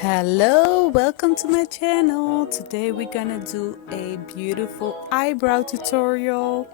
Hello, welcome to my channel. Today we're gonna do a beautiful eyebrow tutorial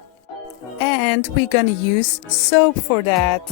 and we're gonna use soap for that.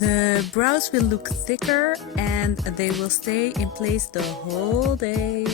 The brows will look thicker and they will stay in place the whole day.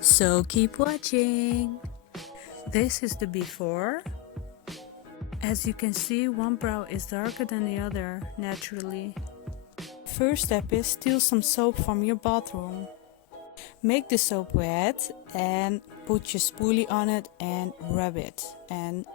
So keep watching. This is the before. As you can see, one brow is darker than the other naturally. First step is steal some soap from your bathroom. Make the soap wet and put your spoolie on it and rub it. And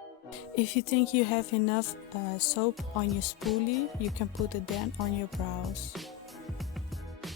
if you think you have enough soap on your spoolie, you can put it then on your brows.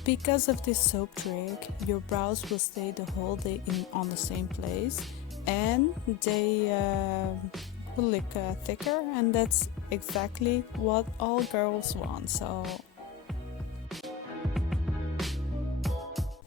Because of this soap trick, your brows will stay the whole day on the same place and they will look thicker, and that's exactly what all girls want. So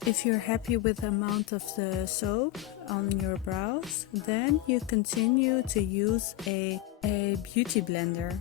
if you're happy with the amount of the soap on your brows, then you continue to use a beauty blender.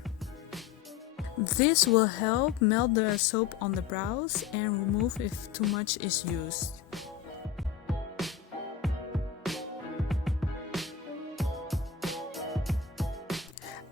This will help melt the soap on the brows and remove if too much is used.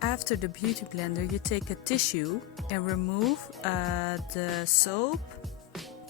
After the beauty blender, you take a tissue and remove the soap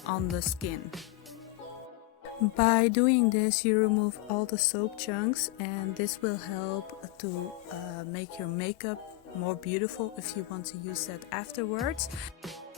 on the skin. By doing this, you remove all the soap chunks, and this will help to make your makeup more beautiful if you want to use that afterwards.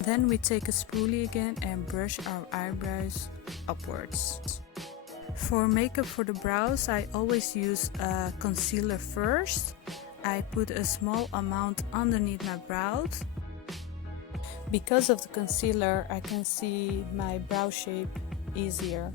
Then we take a spoolie again and brush our eyebrows upwards. For makeup for the brows, I always use concealer first. I put a small amount underneath my brows. Because of the concealer, I can see my brow shape easier.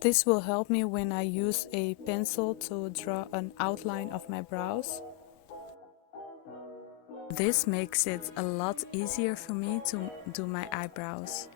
This will help me when I use a pencil to draw an outline of my brows. This makes it a lot easier for me to do my eyebrows.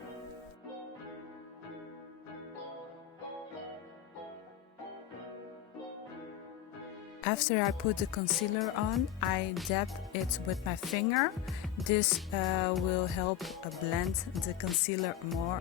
After I put the concealer on, I dab it with my finger. This will help blend the concealer more.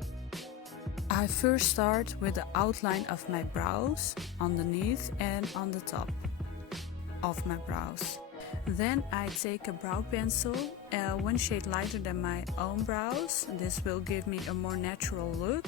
I first start with the outline of my brows underneath and on the top of my brows. Then I take a brow pencil, one shade lighter than my own brows. This will give me a more natural look.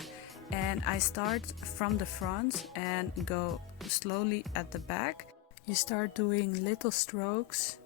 And I start from the front and go slowly at the back. You start doing little strokes.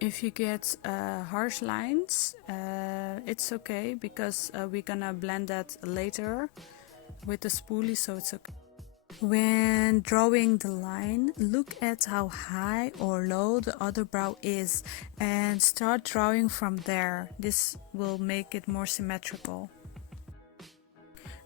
If you get harsh lines, it's okay because we're gonna blend that later with the spoolie, so it's okay. When drawing the line, look at how high or low the other brow is and start drawing from there. This will make it more symmetrical.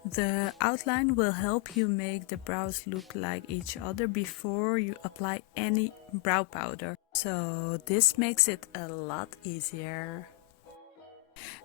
The outline will help you make the brows look like each other before you apply any brow powder. So this makes it a lot easier.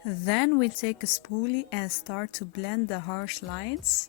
Then we take a spoolie and start to blend the harsh lines.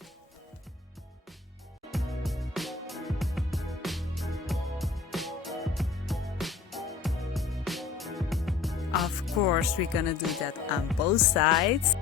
Of course, we're gonna do that on both sides.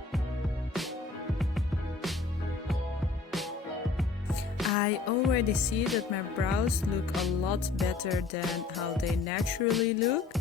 I already see that my brows look a lot better than how they naturally look,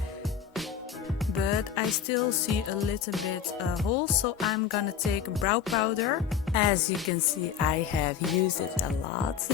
but I still see a little bit hole, so I'm gonna take brow powder. As you can see, I have used it a lot.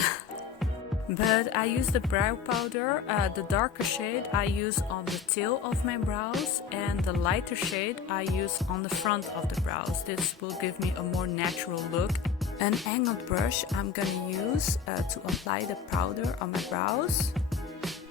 But I use the brow powder, the darker shade I use on the tail of my brows, and the lighter shade I use on the front of the brows. This will give me a more natural look. An angled brush I'm gonna use to apply the powder on my brows.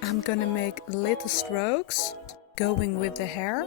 I'm gonna make little strokes going with the hair.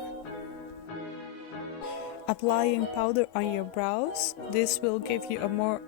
Applying powder on your brows, this will give you a more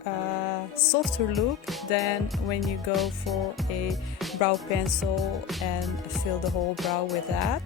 softer look than when you go for a brow pencil and fill the whole brow with that.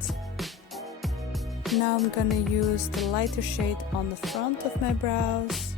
Now I'm gonna use the lighter shade on the front of my brows.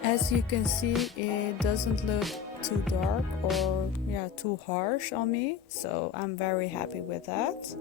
As you can see, it doesn't look too dark or too harsh on me, so I'm very happy with that.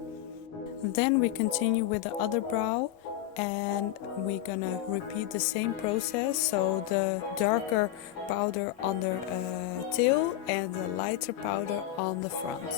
Then we continue with the other brow, and we're gonna repeat the same process. So the darker powder on the tail and the lighter powder on the front.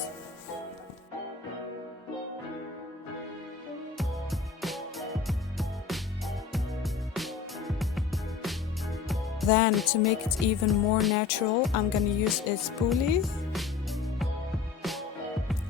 Then to make it even more natural, I'm gonna use a spoolie.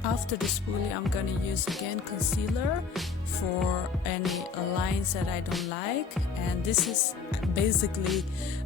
After the spoolie, I'm gonna use again concealer for any lines that I don't like, and this is basically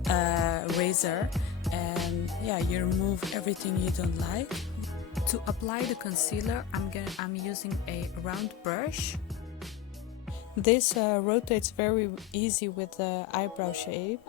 a razor, and yeah, you remove everything you don't like. To apply the concealer, I'm using a round brush. This rotates very easy with the eyebrow shape.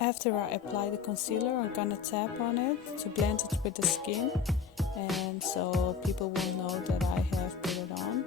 After I apply the concealer, I'm gonna tap on it to blend it with the skin, and so people will know that I have put it on.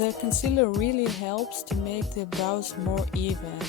The concealer really helps to make the brows more even.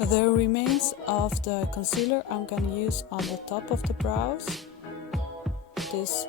The remains of the concealer I'm gonna use on the top of the brows. This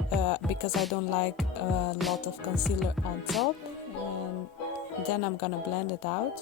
because I don't like a lot of concealer on top, and then I'm gonna blend it out.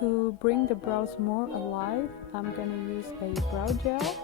To bring the brows more alive, I'm gonna use a brow gel.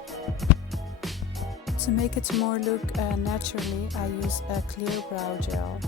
To make it more look naturally, I use a clear brow gel.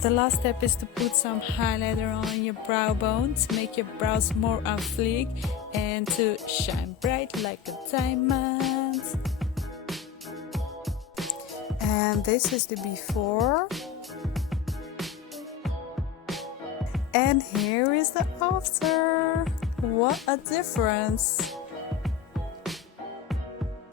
The last step is to put some highlighter on your brow bone to make your brows more on fleek and to shine bright like a diamond. And this is the before. And here is the after. What a difference!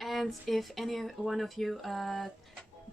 And if any one of you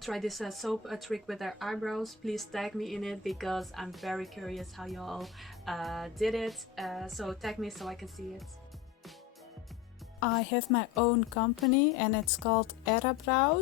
try this soap trick with their eyebrows, please tag me in it because I'm very curious how y'all did it. So tag me so I can see it. I have my own company and it's called Eyebrow.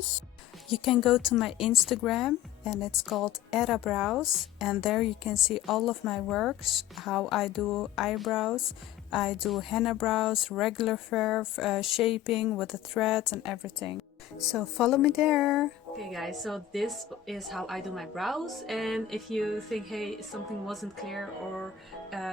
You can go to my Instagram and it's called Eyebrow, and there you can see all of my works, how I do eyebrows. I do henna brows, regular fur, shaping with the threads and everything. So follow me there. Okay guys, so this is how I do my brows, and if you think, hey, something wasn't clear, or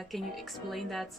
can you explain that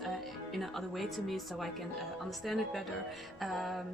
in another way to me so I can understand it better,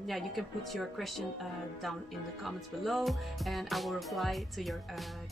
yeah, you can put your question down in the comments below and I will reply to your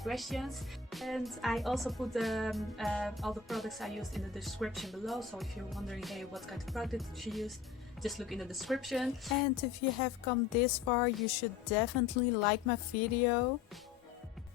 questions. And I also put all the products I used in the description below, so if you're wondering, hey, what kind of product did you use, just look in the description. And if you have come this far, you should definitely like my video.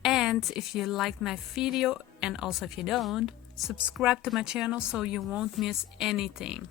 And if you liked my video, and also if you don't, subscribe to my channel so you won't miss anything.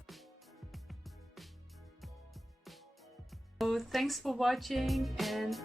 So thanks for watching, and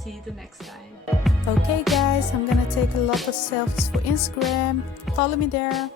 see you the next time. Okay guys, I'm gonna take a lot of selfies for Instagram. Follow me there.